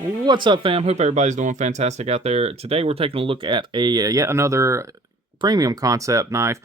What's up, fam? Hope everybody's doing fantastic out there. Today we're taking a look at yet another premium Kansept knife.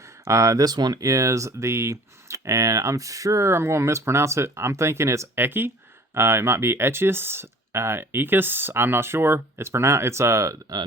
This one is and I'm sure I'm going to mispronounce it. I'm thinking it's Echis. It might be Echis, Echis. I'm not sure. It's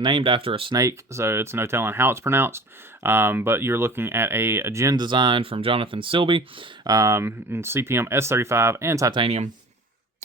named after a snake, so it's no telling how it's pronounced. But you're looking at a gin design from Jonathan Silby, in CPM S35 and titanium.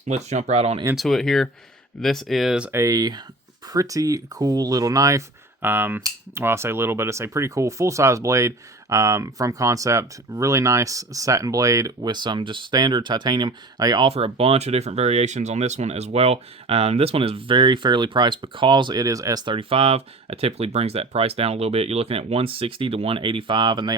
Let's jump right on into it here. This is a pretty cool little knife. Well, I say little, but it's a pretty cool full-size blade from Kansept. Really nice satin blade with some just standard titanium. They offer a bunch of different variations on this one as well. This one is very fairly priced because it is S35. It typically brings that price down a little bit. You're looking at $160 to $185, and they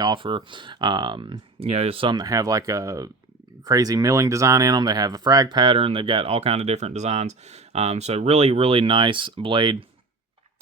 offer, some that have like a crazy milling design in them. They have a frag pattern. They've got all kind of different designs. So really nice blade.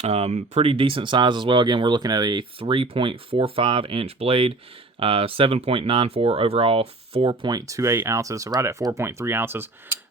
Pretty decent size as well. Again, we're looking at a 3.45 inch blade, 7.94 overall, 4.28 ounces. So right at 4.3 ounces.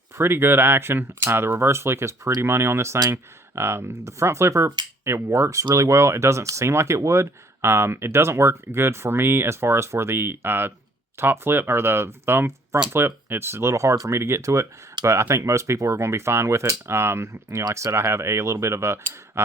Pretty good action. The reverse flick is pretty money on this thing. The front flipper, it works really well. It doesn't seem like it would. It doesn't work good for me as far as for the top flip or the thumb front flip. It's a little hard for me to get to it, but I think most people are going to be fine with it. Like I said, I have a little bit of a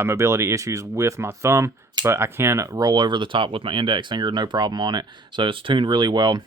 mobility issues with my thumb, but I can roll over the top with my index finger, no problem on it. So it's tuned really well.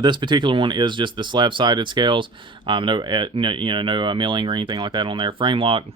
This particular one is just the slab-sided scales. No milling or anything like that on there. Frame lock.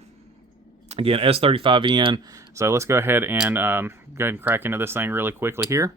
Again, S35VN. So let's go ahead and crack into this thing really quickly here.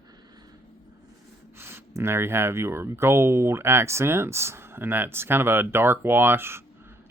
And there you have your gold accents, and that's kind of a dark wash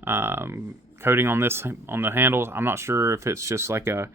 coating on the handles. I'm not sure if it's just like an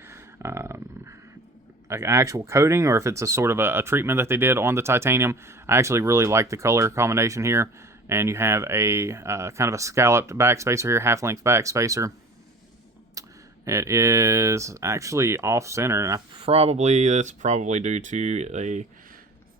actual coating or if it's a sort of a treatment that they did on the titanium. I actually really like the color combination here, and you have a kind of a scalloped back spacer here, half-length back spacer. It is actually off center, and that's probably due to a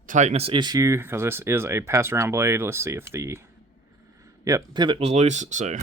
tightness issue because this is a pass around blade. Let's see if pivot was loose, so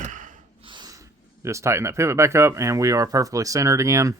just tighten that pivot back up and we are perfectly centered again.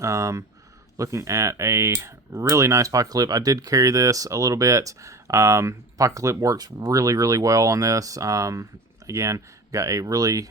Looking at a really nice pocket clip. I did carry this a little bit. Pocket clip works really well on this. Again, got a really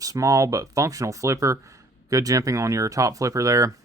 small but functional flipper. Good jimping on your top flipper there.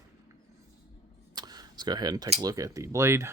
Let's go ahead and take a look at the blade.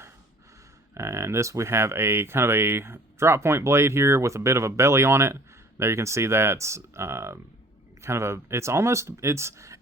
And this, we have a kind of a drop point blade here with a bit of a belly on it. There you can see that's kind of it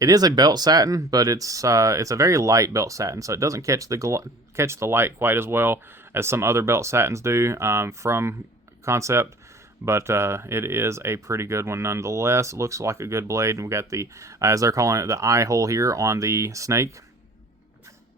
is a belt satin, but it's a very light belt satin, so it doesn't catch the light quite as well as some other belt satins do from Kansept. But it is a pretty good one nonetheless. It looks like a good blade, and we got the, as they're calling it, the eye hole here on the snake,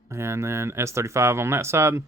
and then S35 on that side.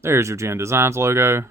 There's your Gin Designs logo.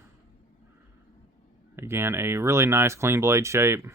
Again, a really nice clean blade shape.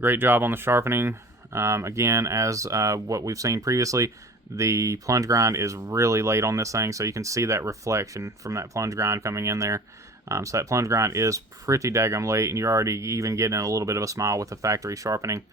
Great job on the sharpening. Again, as what we've seen previously, the plunge grind is really late on this thing, so you can see that reflection from that plunge grind coming in there. So that plunge grind is pretty daggum late, and you're already even getting a little bit of a smile with the factory sharpening.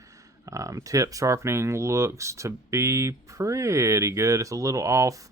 Tip sharpening looks to be pretty good. It's a little off.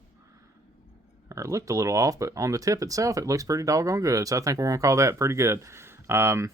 Or it looked a little off, but on the tip itself, it looks pretty doggone good. So I think we're going to call that pretty good. Yeah,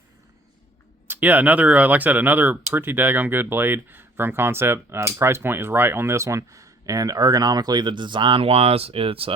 another, like I said, another pretty daggone good blade from Kansept. The price point is right on this one. And ergonomically, the design-wise, it's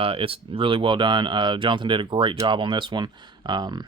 really well done. Jonathan did a great job on this one. I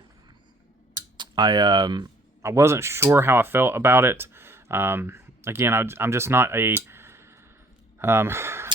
wasn't sure how I felt about it. Again, I'm just not a...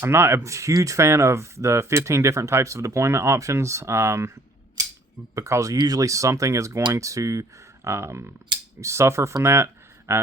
I'm not a huge fan of the 15 different types of deployment options because usually something is going to suffer from that.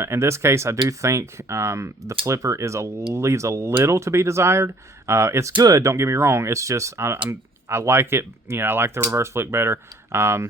In this case, I do think the flipper leaves a little to be desired. It's good, don't get me wrong. It's just I like it. I like the reverse flick better.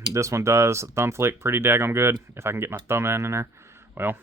This one does thumb flick pretty daggum good. If I can get my thumb in there, well,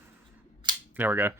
there we go.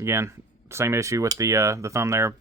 Again, same issue with the thumb there.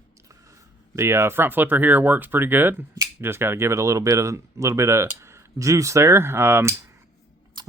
The front flipper here works pretty good. Just got to give it a little bit of juice there.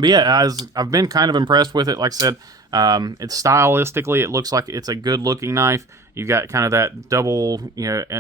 But yeah, I've been kind of impressed with it. Like I said, It's stylistically, it looks like it's a good looking knife. You've got kind of that double,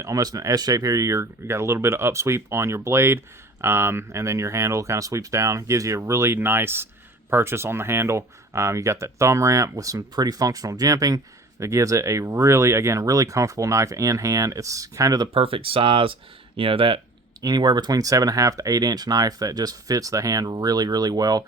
almost an S shape here. You got a little bit of upsweep on your blade, and then your handle kind of sweeps down. It gives you a really nice purchase on the handle. You got that thumb ramp with some pretty functional jimping that gives it a really, again, really comfortable knife in hand. It's kind of the perfect size, that anywhere between 7.5 to 8 inch knife that just fits the hand really, really well.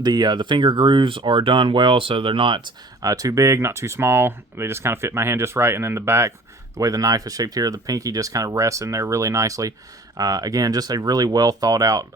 The finger grooves are done well, so they're not too big, not too small. They just kind of fit my hand just right. And then the back, the way the knife is shaped here, the pinky just kind of rests in there really nicely. Again, just a really well thought out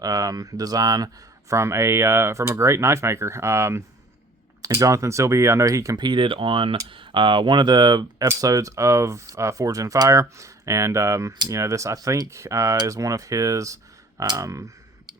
design from a great knife maker. Jonathan Silby, I know he competed on one of the episodes of Forge and Fire, and this I think is one of his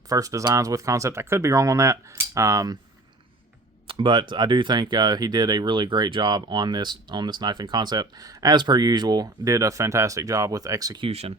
first designs with Kansept. I could be wrong on that, but I do think he did a really great job on this knife in Kansept. As per usual, did a fantastic job with execution.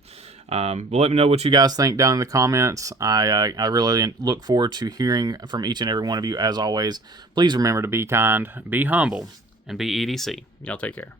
But let me know what you guys think down in the comments. I really look forward to hearing from each and every one of you. As always, please remember to be kind, be humble, and be EDC. Y'all take care.